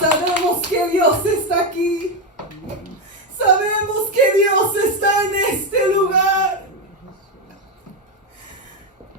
Sabemos que Dios está aquí. Sabemos que Dios está en este lugar.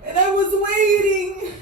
And I was waiting,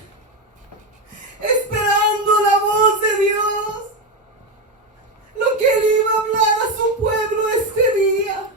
esperando la voz de Dios, lo que Él iba a hablar a su pueblo este día.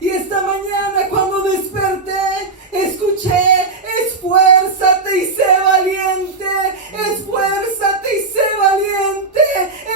Y esta mañana cuando desperté, escuché: esfuérzate y sé valiente, esfuérzate y sé valiente,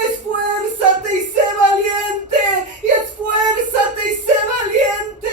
esfuérzate y sé valiente, y esfuérzate y sé valiente.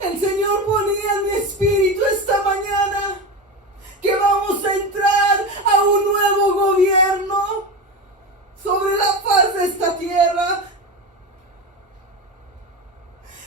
El Señor ponía en mi espíritu esta mañana que vamos a entrar a un nuevo gobierno sobre la faz de esta tierra.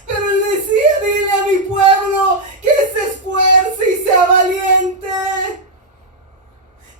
Pero Él decía: dile a mi pueblo que se esfuerce y sea valiente,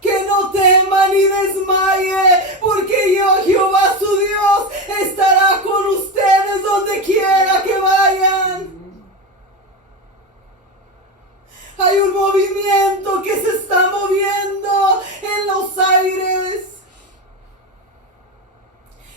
que no tema ni desmaye, porque yo, Jehová su Dios, estará con ustedes donde quiera que vayan. Hay un movimiento que se está moviendo en los aires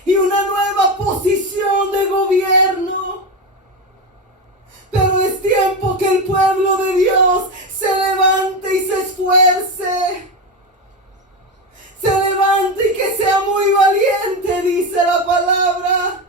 y una nueva posición de gobierno. Pero es tiempo que el pueblo de Dios se levante y se esfuerce. Se levante y que sea muy valiente, dice la palabra.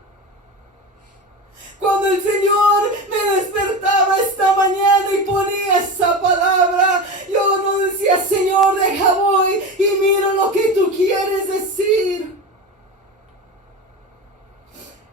Cuando el Señor me despertaba esta mañana y ponía esa palabra, yo no decía: Señor, deja voy y miro lo que tú quieres decir.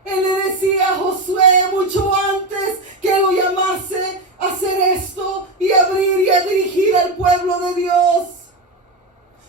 Él le decía a Josué mucho antes que lo llamase a hacer esto y abrir y a dirigir al pueblo de Dios.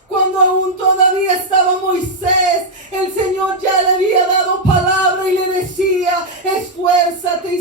Cuando aún todavía estaba Moisés, el Señor ya le había dado palabra y le decía: esfuérzate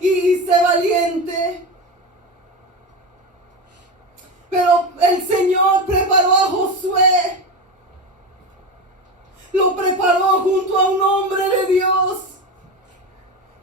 y sé valiente. Pero el Señor preparó a Josué. Lo preparó junto a un hombre de Dios,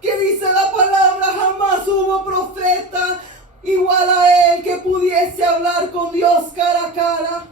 que dice la palabra: jamás hubo profeta igual a él que pudiese hablar con Dios cara a cara.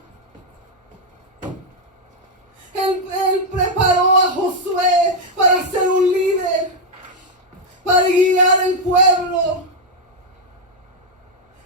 Él preparó a Josué para ser un líder, para guiar el pueblo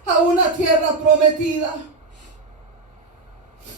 a una tierra prometida.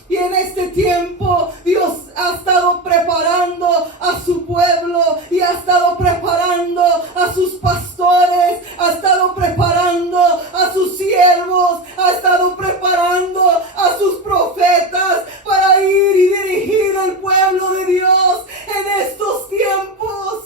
Y en este tiempo Dios ha estado preparando a su pueblo y ha estado preparando a sus pastores, ha estado preparando a sus siervos, ha estado preparando a sus profetas para ir y dirigir al pueblo de Dios en estos tiempos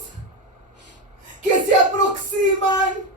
que se aproximan.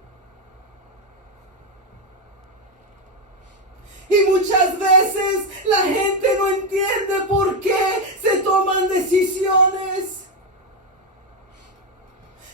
Y muchas veces la gente no entiende por qué se toman decisiones.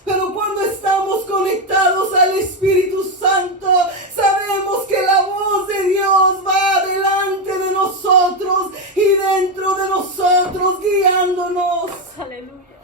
Pero cuando estamos conectados al Espíritu Santo, sabemos que la voz de Dios va delante de nosotros y dentro de nosotros, guiándonos. Aleluya.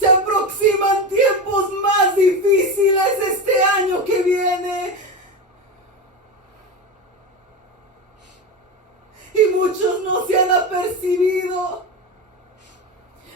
Se aproximan tiempos más difíciles este año que viene. Y muchos no se han apercibido.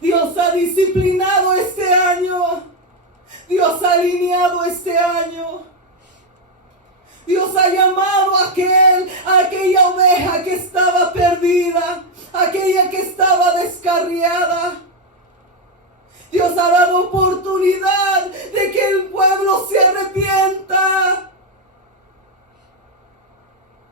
Dios ha disciplinado este año. Dios ha alineado este año. Dios ha llamado a aquella oveja que estaba perdida, aquella que estaba descarriada. Dios ha dado oportunidad de que el pueblo se arrepienta.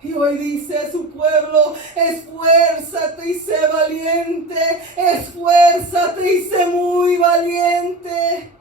Y hoy dice a su pueblo: esfuérzate y sé valiente, esfuérzate y sé muy valiente.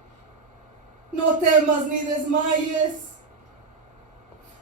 No temas ni desmayes.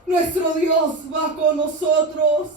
Nuestro Dios va con nosotros.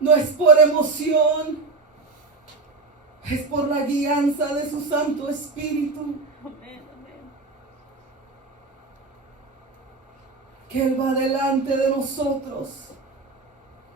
No es por emoción, es por la guianza de su Santo Espíritu. Amén, amén. Que Él va delante de nosotros.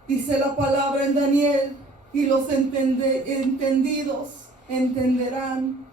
Dice la palabra en Daniel: y los entendidos entenderán.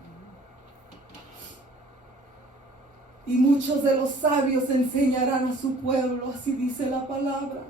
y muchos de los sabios enseñarán a su pueblo, así dice la palabra.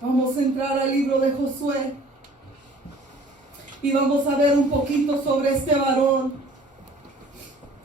Vamos a entrar al libro de Josué y vamos a ver un poquito sobre este varón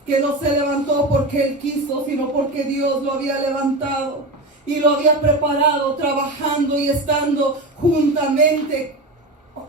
que no se levantó porque él quiso, sino porque Dios lo había levantado y lo había preparado, trabajando y estando juntamente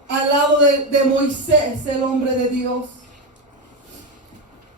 al lado de Moisés, el hombre de Dios.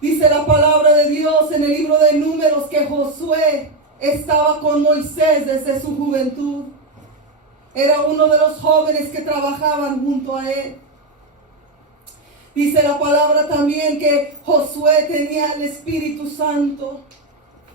Dice la palabra de Dios en el libro de Números que Josué estaba con Moisés desde su juventud. Era uno de los jóvenes que trabajaban junto a él. Dice la palabra también que Josué tenía el Espíritu Santo.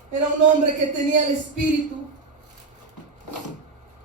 Era un hombre que tenía el Espíritu,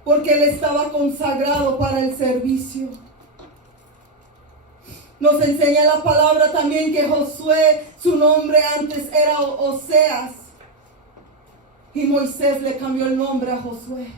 porque él estaba consagrado para el servicio. Nos enseña la palabra también que Josué, su nombre antes era Oseas, y Moisés le cambió el nombre a Josué.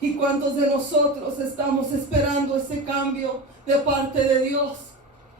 ¿Y cuántos de nosotros estamos esperando ese cambio de parte de Dios?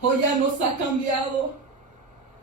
¿O ya nos ha cambiado?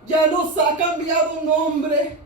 Ya nos ha cambiado nombre.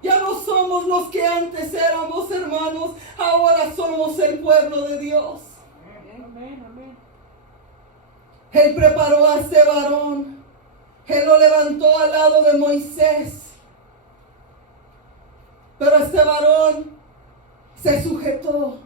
Ya no somos los que antes éramos, hermanos. Ahora somos el pueblo de Dios. Amén, amén. Él preparó a este varón. Él lo levantó al lado de Moisés. Pero este varón se sujetó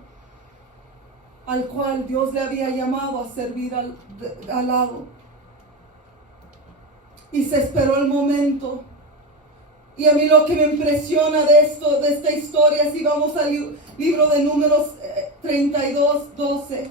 al cual Dios le había llamado a servir al lado. Y se esperó el momento. Y a mí lo que me impresiona de esta historia, si vamos al libro de Números 32, 12.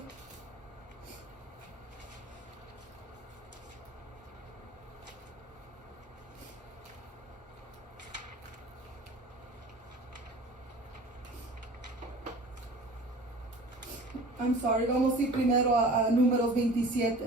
Vamos a ir primero a Números 27.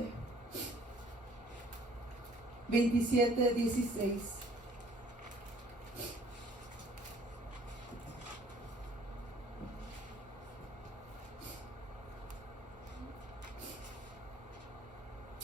27, 16.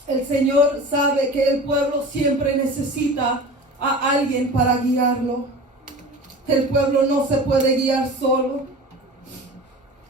El Señor sabe que el pueblo siempre necesita a alguien para guiarlo. El pueblo no se puede guiar solo.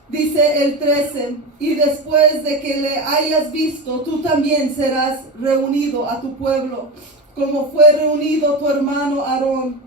Dice el 13, y después de que le hayas visto, tú también serás reunido a tu pueblo, como fue reunido tu hermano Aarón.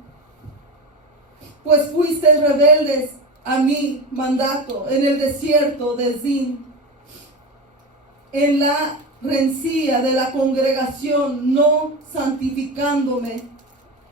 Pues fuiste rebeldes a mi mandato en el desierto de Zin, en la rencilla de la congregación, no santificándome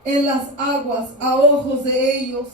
en las aguas a ojos de ellos.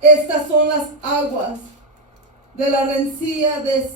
Estas son las aguas de la rencilla de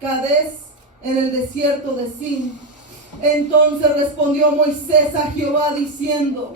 Cades en el desierto de Zin. Entonces respondió Moisés a Jehová diciendo: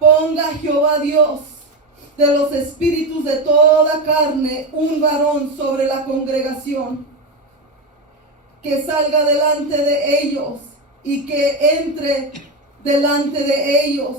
ponga Jehová Dios de los espíritus de toda carne un varón sobre la congregación, que salga delante de ellos y que entre delante de ellos,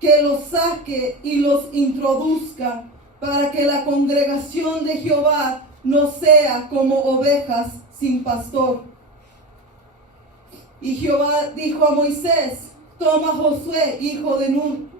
que los saque y los introduzca, para que la congregación de Jehová no sea como ovejas sin pastor. Y Jehová dijo a Moisés: toma Josué, hijo de Nun,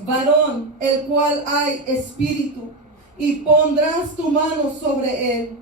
varón, el cual hay espíritu, y pondrás tu mano sobre él,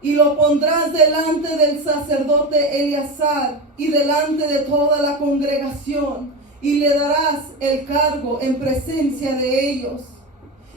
y lo pondrás delante del sacerdote Eleazar y delante de toda la congregación, y le darás el cargo en presencia de ellos.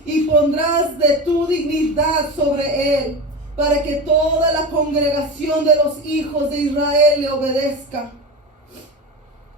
Y pondrás de tu dignidad sobre él, para que toda la congregación de los hijos de Israel le obedezca.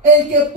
El que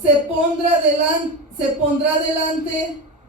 se pondrá delante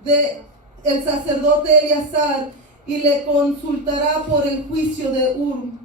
de el sacerdote Eleazar, y le consultará por el juicio de Urim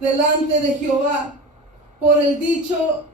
delante de Jehová, por el dicho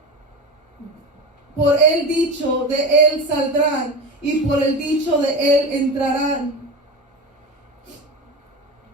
de él saldrán, y por el dicho de él entrarán.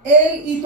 Él y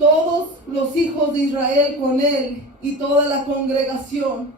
todos los hijos de Israel con él, y toda la congregación.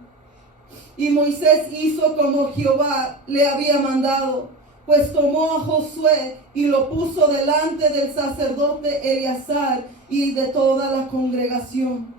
Y Moisés hizo como Jehová le había mandado, pues tomó a Josué y lo puso delante del sacerdote Eleazar y de toda la congregación.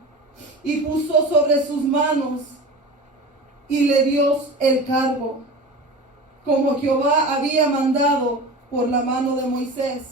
y puso sobre sus manos y le dio el cargo, como Jehová había mandado por la mano de Moisés.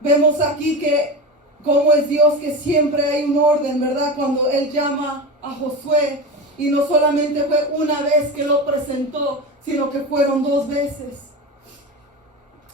Vemos aquí que cómo es Dios, que siempre hay un orden, ¿verdad? Cuando Él llama a Josué, y no solamente fue una vez que lo presentó, sino que fueron 2 veces.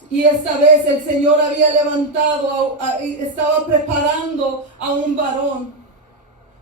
Y esta vez el Señor había levantado, estaba preparando a un varón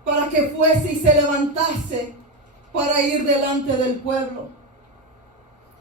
para que fuese y se levantase para ir delante del pueblo.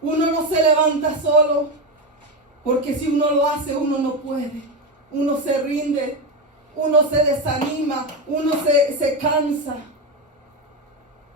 Uno no se levanta solo, porque si uno lo hace, uno no puede. Uno se rinde, uno se desanima, uno se cansa.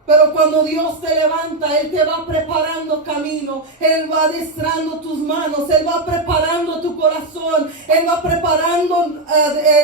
Pero cuando Dios te levanta, Él te va preparando camino. Él va adestrando tus manos. Él va preparando tu corazón. Él va preparando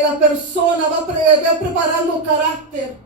la persona. Va preparando carácter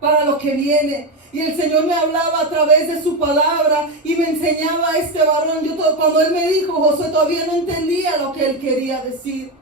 para lo que viene. Y el Señor me hablaba a través de su palabra y me enseñaba a este varón. Cuando Él me dijo, Josué, todavía no entendía lo que Él quería decir.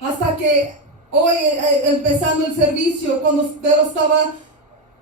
Hasta que hoy, empezando el servicio, cuando yo lo estaba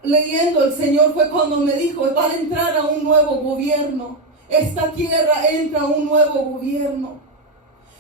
leyendo, el Señor fue cuando me dijo, va a entrar a un nuevo gobierno. Esta tierra entra a un nuevo gobierno.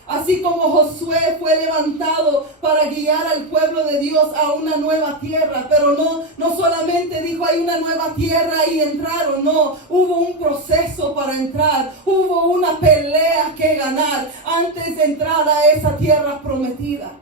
Así como Josué fue levantado para guiar al pueblo de Dios a una nueva tierra, pero no solamente dijo hay una nueva tierra y entraron, no, hubo un proceso para entrar, hubo una pelea que ganar antes de entrar a esa tierra prometida.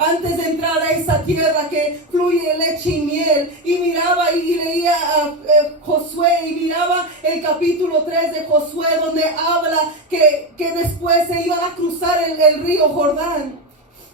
Antes de entrar a esa tierra que fluye leche y miel. Y miraba y leía a Josué y miraba el capítulo 3 de Josué, donde habla que después se iban a cruzar el río Jordán.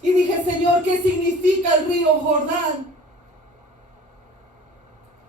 Y dije, Señor, ¿qué significa el río Jordán?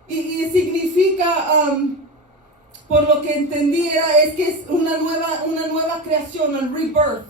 Y significa, por lo que entendí, es que es una nueva creación, el rebirth,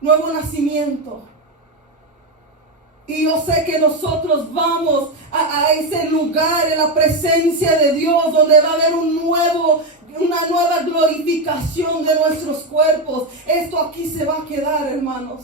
nuevo nacimiento. Y yo sé que nosotros vamos a ese lugar en la presencia de Dios, donde va a haber una nueva glorificación de nuestros cuerpos. Esto aquí se va a quedar, hermanos.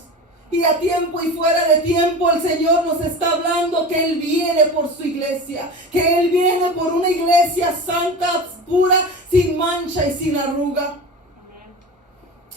Y a tiempo y fuera de tiempo el Señor nos está hablando que Él viene por su iglesia. Que Él viene por una iglesia santa, pura, sin mancha y sin arruga.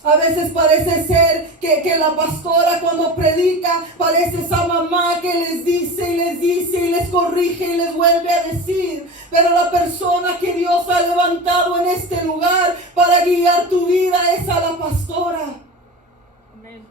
A veces parece ser que la pastora cuando predica parece esa mamá que les dice y les corrige y les vuelve a decir. Pero la persona que Dios ha levantado en este lugar para guiar tu vida es a la pastora.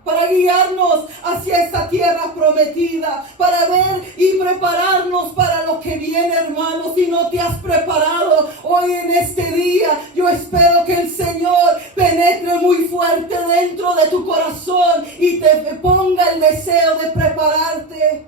Para guiarnos hacia esta tierra prometida, para ver y prepararnos para lo que viene, hermanos. Si no te has preparado hoy en este día, yo espero que el Señor penetre muy fuerte dentro de tu corazón y te ponga el deseo de prepararte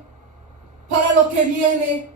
para lo que viene.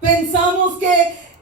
Pensamos que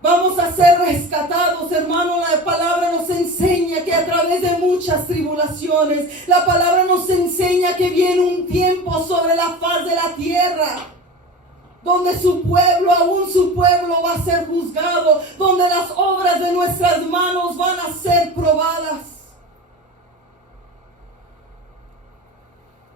vamos a ser rescatados, hermano. La palabra nos enseña que a través de muchas tribulaciones, la palabra nos enseña que viene un tiempo sobre la faz de la tierra, donde su pueblo, aún su pueblo, va a ser juzgado, donde las obras de nuestras manos van a ser probadas.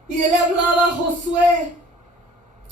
Y él hablaba a Josué.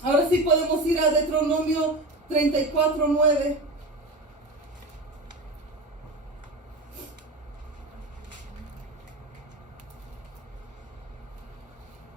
Ahora sí podemos ir a Deuteronomio 34:9.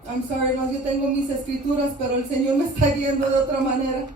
I'm sorry, hermanos, yo tengo mis escrituras, pero el Señor me está guiando de otra manera.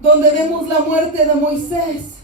Donde vemos la muerte de Moisés.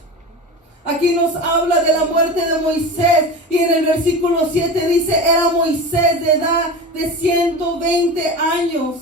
Aquí nos habla de la muerte de Moisés. Y en el versículo 7 dice, era Moisés de edad de 120 años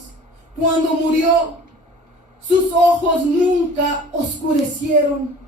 cuando murió. Sus ojos nunca oscurecieron,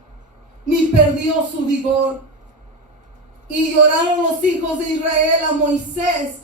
ni perdió su vigor. Y lloraron los hijos de Israel a Moisés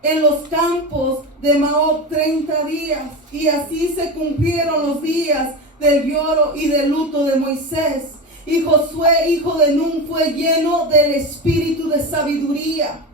en los campos de Moab 30 días. Y así se cumplieron los días del lloro y del luto de Moisés. Y Josué, hijo de Nun, fue lleno del espíritu de sabiduría,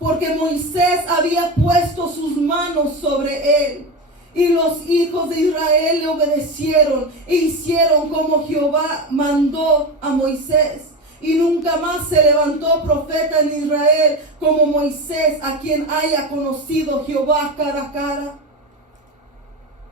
porque Moisés había puesto sus manos sobre él. Y los hijos de Israel le obedecieron e hicieron como Jehová mandó a Moisés. y nunca más se levantó profeta en Israel como Moisés, a quien haya conocido Jehová cara a cara.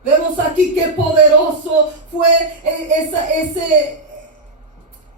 Vemos aquí qué poderoso fue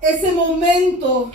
ese momento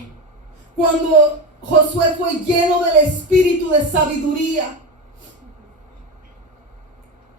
cuando Josué fue lleno del espíritu de sabiduría.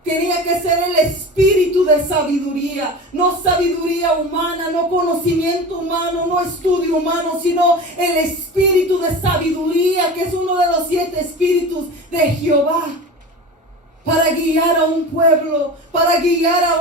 Tenía que ser el espíritu de sabiduría, no sabiduría humana, no conocimiento humano, no estudio humano, sino el espíritu de sabiduría, que es uno de los 7 espíritus de Jehová, para guiar a un pueblo, para guiar a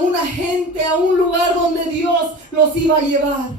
una gente, a un lugar donde Dios los iba a llevar.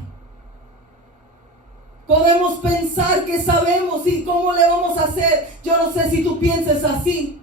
Podemos pensar que sabemos y cómo le vamos a hacer. Yo no sé si tú pienses así,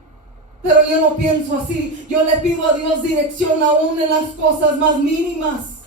pero yo no pienso así. Yo le pido a Dios dirección aún en las cosas más mínimas,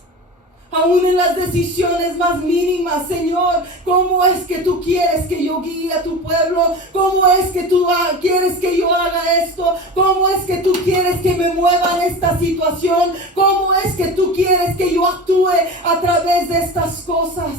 aún en las decisiones más mínimas. Señor, ¿cómo es que tú quieres que yo guíe a tu pueblo? ¿Cómo es que tú quieres que yo haga esto? ¿Cómo es que tú quieres que me mueva en esta situación? ¿Cómo es que tú quieres que yo actúe a través de estas cosas?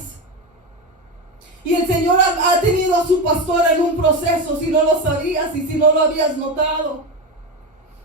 Y el Señor ha tenido a su pastora en un proceso, si no lo sabías y si no lo habías notado.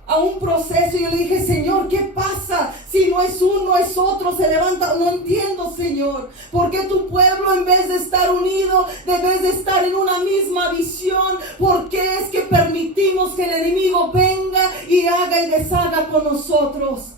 A un proceso, y yo le dije, Señor, ¿qué pasa? Si no es uno, es otro, se levanta. No entiendo, Señor. ¿Por qué tu pueblo, en vez de estar unido, debes de estar en una misma visión? ¿Por qué es que permitimos que el enemigo venga y haga y deshaga con nosotros?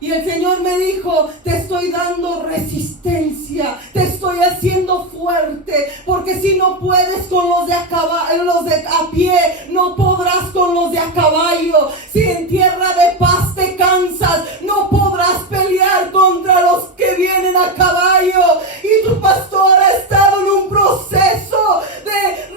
Y el Señor me dijo, te estoy dando resistencia, te estoy haciendo fuerte, porque si no puedes con los de a pie, no podrás con los de a caballo. Si en tierra de paz te cansas, no podrás pelear contra los que vienen a caballo. Y tu pastor ha estado en un proceso de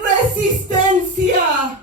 resistencia,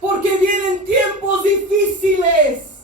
porque vienen tiempos difíciles.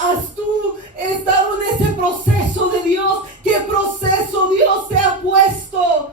¿Has tú estado en ese proceso de Dios? ¿Qué proceso Dios te ha puesto?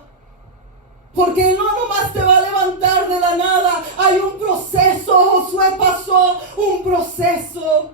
Porque no nomás te va a levantar de la nada. Hay un proceso. Josué pasó un proceso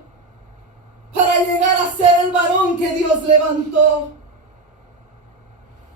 para llegar a ser el varón que Dios levantó.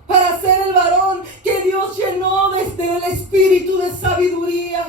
Para ser el varón que Dios llenó desde el espíritu de sabiduría.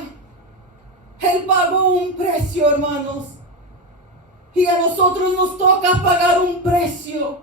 Él pagó un precio, hermanos. Y a nosotros nos toca pagar un precio.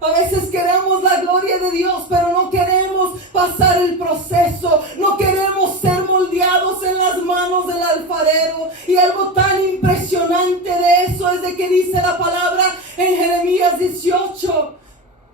A veces queremos la gloria de Dios, pero no queremos pasar el proceso. No queremos ser moldeados en las manos del alfarero. Y algo tan impresionante de eso es de que dice la palabra en Jeremías 18,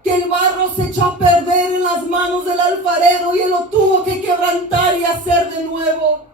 que el barro se echó a perder en las manos del alfarero y él lo tuvo que quebrantar y hacer de nuevo.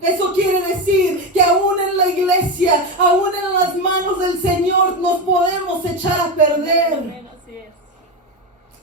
Eso quiere decir que aún en la iglesia, aún en las manos del Señor, nos podemos echar a perder. Amén, así es.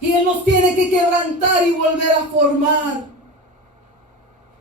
Y Él nos tiene que quebrantar y volver a formar.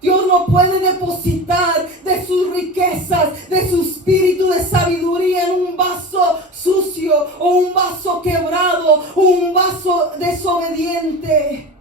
Dios no puede depositar de sus riquezas, de su espíritu de sabiduría en un vaso sucio o un vaso quebrado o un vaso desobediente.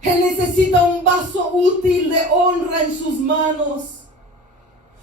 Él necesita un vaso útil de honra en sus manos.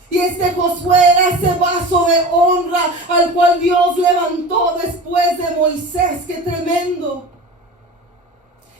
Y este Josué era ese vaso de honra al cual Dios levantó después de Moisés. ¡Qué tremendo!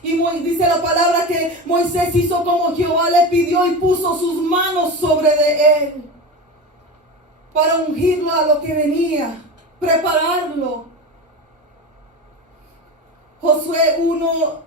Y dice la palabra que Moisés hizo como Jehová le pidió y puso sus manos sobre de él para ungirlo a lo que venía, prepararlo. Josué 1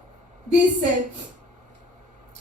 dice: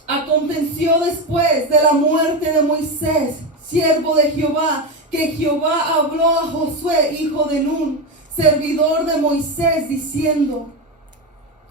aconteció después de la muerte de Moisés, siervo de Jehová, que Jehová habló a Josué, hijo de Nun, servidor de Moisés, diciendo,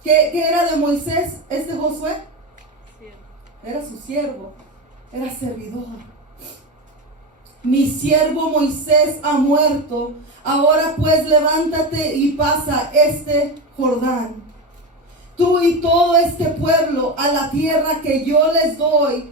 ¿qué era de Moisés este Josué? Era su siervo, era servidor. Mi siervo Moisés ha muerto, ahora pues levántate y pasa este Jordán, tú y todo este pueblo, a la tierra que yo les doy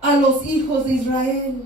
a los hijos de Israel.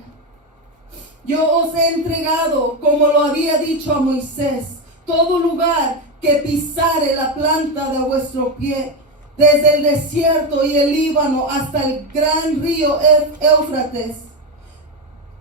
Yo os he entregado, como lo había dicho a Moisés, todo lugar que pisare la planta de vuestro pie, desde el desierto y el Líbano hasta el gran río Éufrates,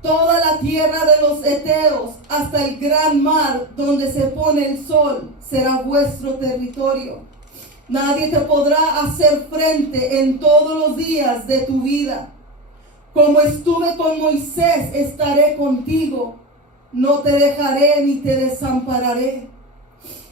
Toda la tierra de los heteos hasta el gran mar donde se pone el sol será vuestro territorio. Nadie te podrá hacer frente en todos los días de tu vida. Como estuve con Moisés, estaré contigo. No te dejaré ni te desampararé.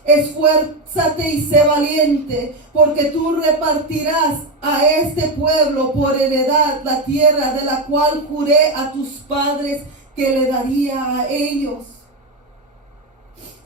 Esfuérzate y sé valiente, porque tú repartirás a este pueblo por heredad la tierra de la cual juré a tus padres que le daría a ellos.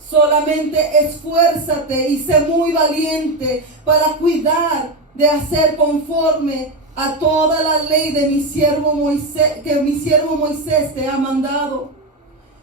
Solamente esfuérzate y sé muy valiente para cuidar de hacer conforme a toda la ley de mi siervo Moisés, que mi siervo Moisés te ha mandado.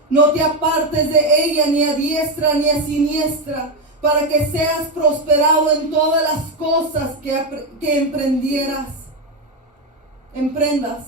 No te apartes de ella ni a diestra ni a siniestra, para que seas prosperado en todas las cosas que emprendas.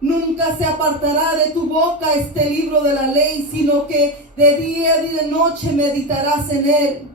Nunca se apartará de tu boca este libro de la ley, sino que de día y de noche meditarás en él,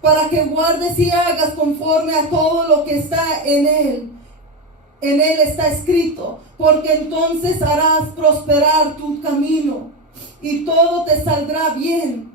para que guardes y hagas conforme a todo lo que está en él. En él está escrito, porque entonces harás prosperar tu camino y todo te saldrá bien.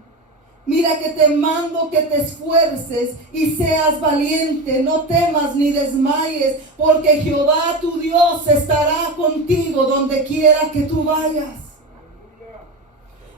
Mira que te mando que te esfuerces y seas valiente, no temas ni desmayes, porque Jehová tu Dios estará contigo donde quiera que tú vayas.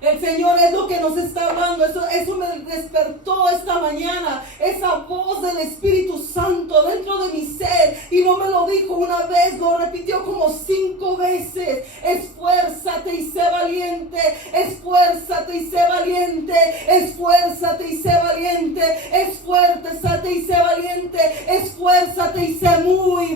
El Señor es lo que nos está hablando. Eso me despertó esta mañana. Esa voz del Espíritu Santo dentro de mi ser. Y no me lo dijo una vez, lo repitió como 5 veces. Esfuérzate y sé valiente. Esfuérzate y sé valiente. Esfuérzate y sé valiente. Esfuérzate y sé valiente. Esfuérzate y sé muy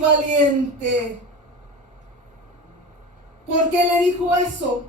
valiente. ¿Por qué le dijo eso?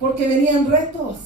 Porque venían retos,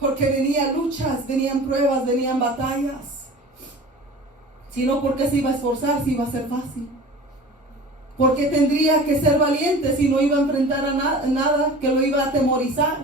porque venían luchas, venían pruebas, venían batallas. Sino porque se iba a esforzar, si iba a ser fácil. Porque tendría que ser valiente si no iba a enfrentar a nada que lo iba a atemorizar.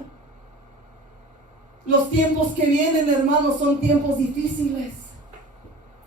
Los tiempos que vienen, hermanos, son tiempos difíciles.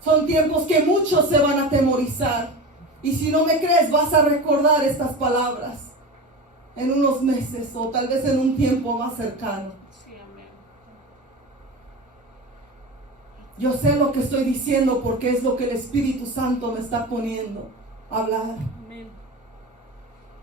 Son tiempos que muchos se van a atemorizar. Y si no me crees, vas a recordar estas palabras en unos meses o tal vez en un tiempo más cercano. Sí, amén. Yo sé lo que estoy diciendo porque es lo que el Espíritu Santo me está poniendo a hablar. Amén.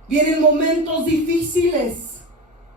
Vienen momentos difíciles.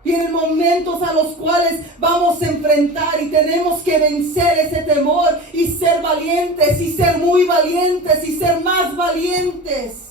Vienen momentos a los cuales vamos a enfrentar y tenemos que vencer ese temor y ser valientes y ser muy valientes y ser más valientes.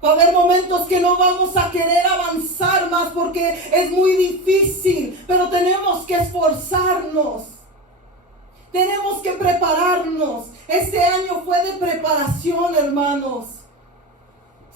Va a haber momentos que no vamos a querer avanzar más porque es muy difícil, pero tenemos que esforzarnos. Tenemos que prepararnos. Este año fue de preparación, hermanos.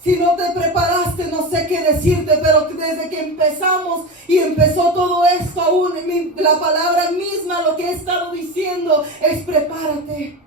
Si no te preparaste, no sé qué decirte, pero desde que empezamos y empezó todo esto, aún la palabra misma, lo que he estado diciendo es prepárate,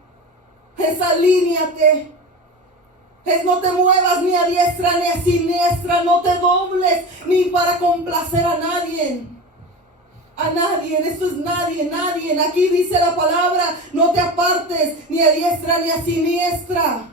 es alíñate. Es no te muevas ni a diestra ni a siniestra, no te dobles ni para complacer a nadie. A nadie, esto es nadie. Aquí dice la palabra, no te apartes ni a diestra ni a siniestra.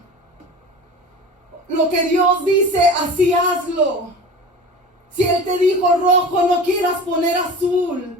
Lo que Dios dice, así hazlo. Si Él te dijo rojo, no quieras poner azul.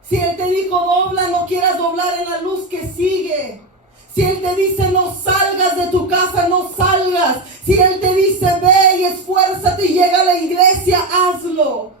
Si Él te dijo dobla, no quieras doblar en la luz que sigue. Si Él te dice no salgas de tu casa, no salgas. Si Él te dice ve y esfuérzate y llega a la iglesia, hazlo.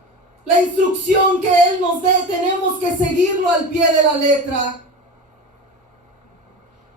La instrucción que Él nos dé, tenemos que seguirlo al pie de la letra.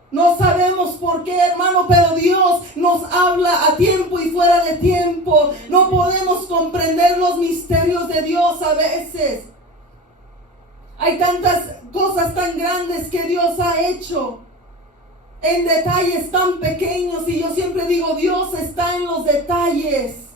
No sabemos por qué, hermano, pero Dios nos habla a tiempo y fuera de tiempo. No podemos comprender los misterios de Dios a veces. Hay tantas cosas tan grandes que Dios ha hecho en detalles tan pequeños, y yo siempre digo, Dios está en los detalles.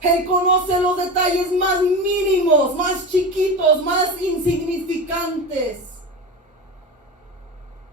Él conoce los detalles más mínimos, más chiquitos, más insignificantes.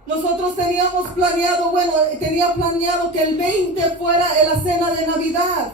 Nosotros teníamos planeado, tenía planeado que el 20 fuera la cena de Navidad.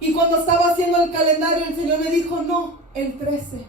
Y cuando estaba haciendo el calendario, el Señor me dijo, no, el 13.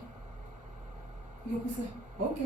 Y yo pensé, ok.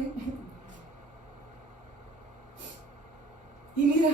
Y mira,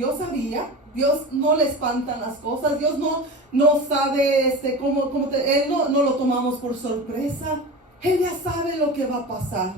Dios sabía. Dios no le espantan las cosas. Dios no sabe Él no lo tomamos por sorpresa. Él ya sabe lo que va a pasar.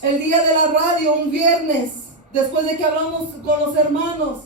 El día de la radio, un viernes, después de que hablamos con los hermanos,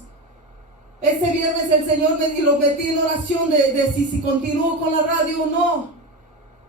ese viernes el Señor lo metí en oración de si continúo con la radio o no.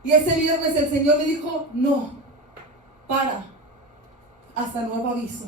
Y ese viernes el Señor me dijo, no, para, hasta nuevo aviso.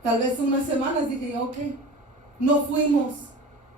Tal vez unas semanas dije yo, ok, no fuimos.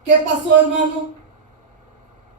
¿Qué pasó, hermano?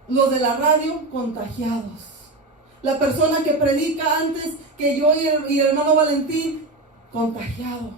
Los de la radio contagiados. La persona que predica antes que yo y el hermano Valentín, contagiado.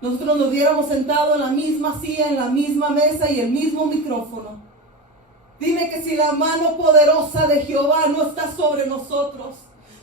Nosotros nos hubiéramos sentado en la misma silla, en la misma mesa y el mismo micrófono. Dime que si la mano poderosa de Jehová no está sobre nosotros,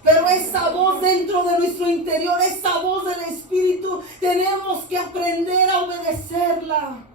pero esa voz dentro de nuestro interior, esa voz del Espíritu, tenemos que aprender a obedecerla.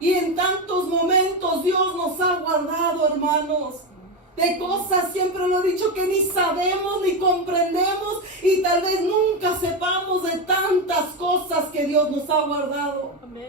Y en tantos momentos Dios nos ha guardado, hermanos, de cosas, siempre lo he dicho, que ni sabemos ni comprendemos y tal vez nunca sepamos de tantas cosas que Dios nos ha guardado. Amén.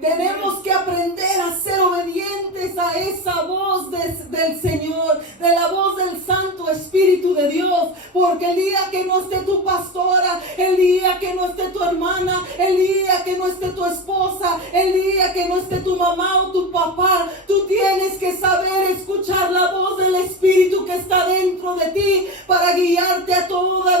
Tenemos que aprender a ser obedientes a esa voz del Señor, de la voz del Santo Espíritu de Dios, porque el día que no esté tu pastora, el día que no esté tu hermana, el día que no esté tu esposa, el día que no esté tu mamá o tu papá, tú tienes que saber escuchar la voz del Espíritu que está dentro de ti para guiarte a toda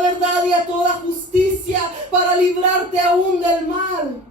verdad y a toda justicia, para librarte aún del mal.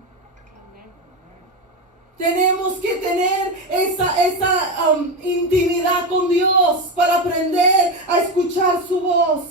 Tenemos que tener esa intimidad con Dios para aprender a escuchar su voz.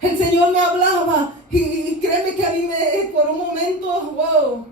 El Señor me hablaba y créeme que a mí por un momento, wow,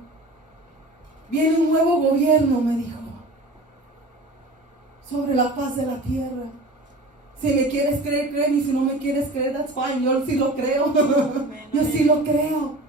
viene un nuevo gobierno, me dijo, sobre la paz de la tierra. Si me quieres creer, créeme, y si no me quieres creer, that's fine. Yo sí lo creo. Yo sí lo creo.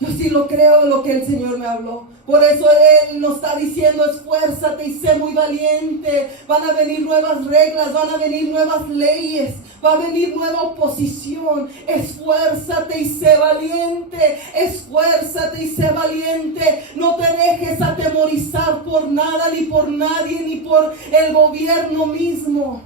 Yo sí lo creo lo que el Señor me habló. Por eso Él nos está diciendo, esfuérzate y sé muy valiente. Van a venir nuevas reglas, van a venir nuevas leyes, va a venir nueva oposición. Esfuérzate y sé valiente. Esfuérzate y sé valiente. No te dejes atemorizar por nada, ni por nadie, ni por el gobierno mismo.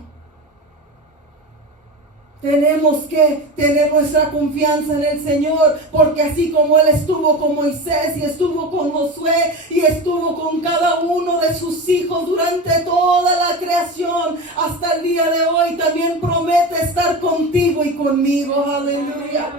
Tenemos que tener nuestra confianza en el Señor, porque así como Él estuvo con Moisés y estuvo con Josué y estuvo con cada uno de sus hijos durante toda la creación hasta el día de hoy, también promete estar contigo y conmigo. Aleluya.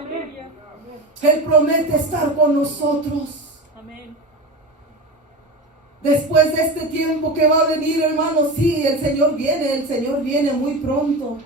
Él promete estar con nosotros. Amén. Después de este tiempo que va a venir, hermanos, sí, el Señor viene muy pronto.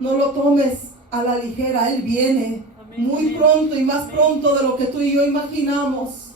No lo tomes a la ligera, Él viene muy pronto y más pronto de lo que tú y yo imaginamos,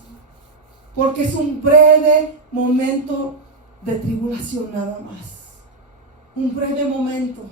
porque es un breve momento de tribulación nada más. Un breve momento,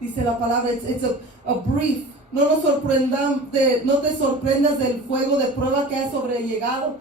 dice la palabra, it's a brief. No te sorprendas del fuego de prueba que ha sobrellegado,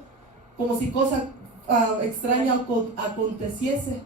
como si cosa extraña aconteciese.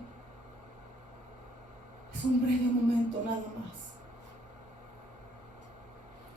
Es un breve momento nada más.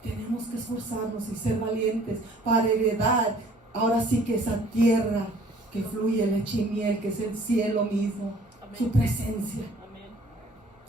Tenemos que esforzarnos y ser valientes para heredar ahora sí que esa tierra que fluye leche y miel, que es el cielo mismo. Amén. Su presencia. Amén.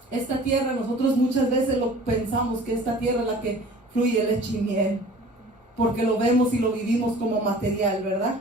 Esta tierra, nosotros muchas veces lo pensamos que esta tierra es la que fluye leche y miel, porque lo vemos y lo vivimos como material, ¿verdad?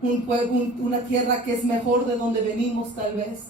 Una tierra que es mejor de donde venimos tal vez,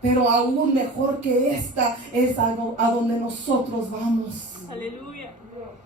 pero aún mejor que esta es a donde nosotros vamos. Aleluya.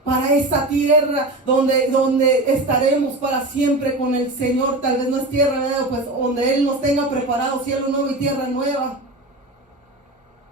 Para esta tierra donde estaremos para siempre con el Señor. Tal vez no es tierra nueva, pues donde Él nos tenga preparado cielo nuevo y tierra nueva.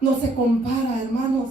No se compara, hermanos,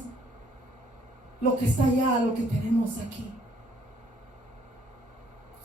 lo que está allá a lo que tenemos aquí.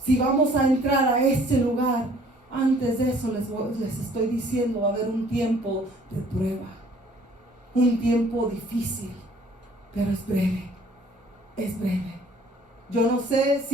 Si vamos a entrar a este lugar, antes de eso les estoy diciendo, va a haber un tiempo de prueba, un tiempo difícil, pero es breve, es breve. Yo no sé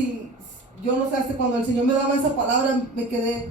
hasta cuando el Señor me daba esa palabra, me quedé,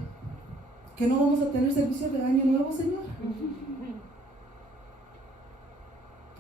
¿que no vamos a tener servicio de año nuevo, Señor?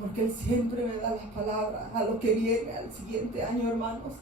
Porque Él siempre me da la palabra a lo que viene al siguiente año, hermanos.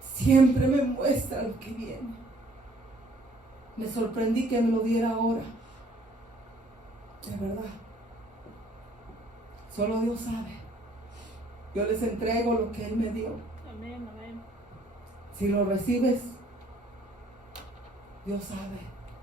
Siempre me muestra lo que viene. Me sorprendí que me lo diera ahora. De verdad. Solo Dios sabe. Yo les entrego lo que Él me dio. Amén, amén. Si lo recibes, Dios sabe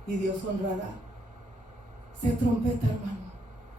y Dios honrará. Sé trompeta, hermano.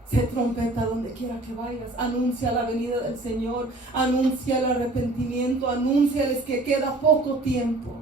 Sé trompeta donde quiera que vayas. Anuncia la venida del Señor. Anuncia el arrepentimiento. Anúnciales que queda poco tiempo.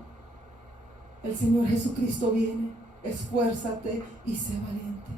El Señor Jesucristo viene. Esfuérzate y sé valiente.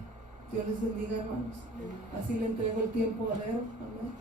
Dios les bendiga, hermanos. Así le entrego el tiempo a Vero. Amén.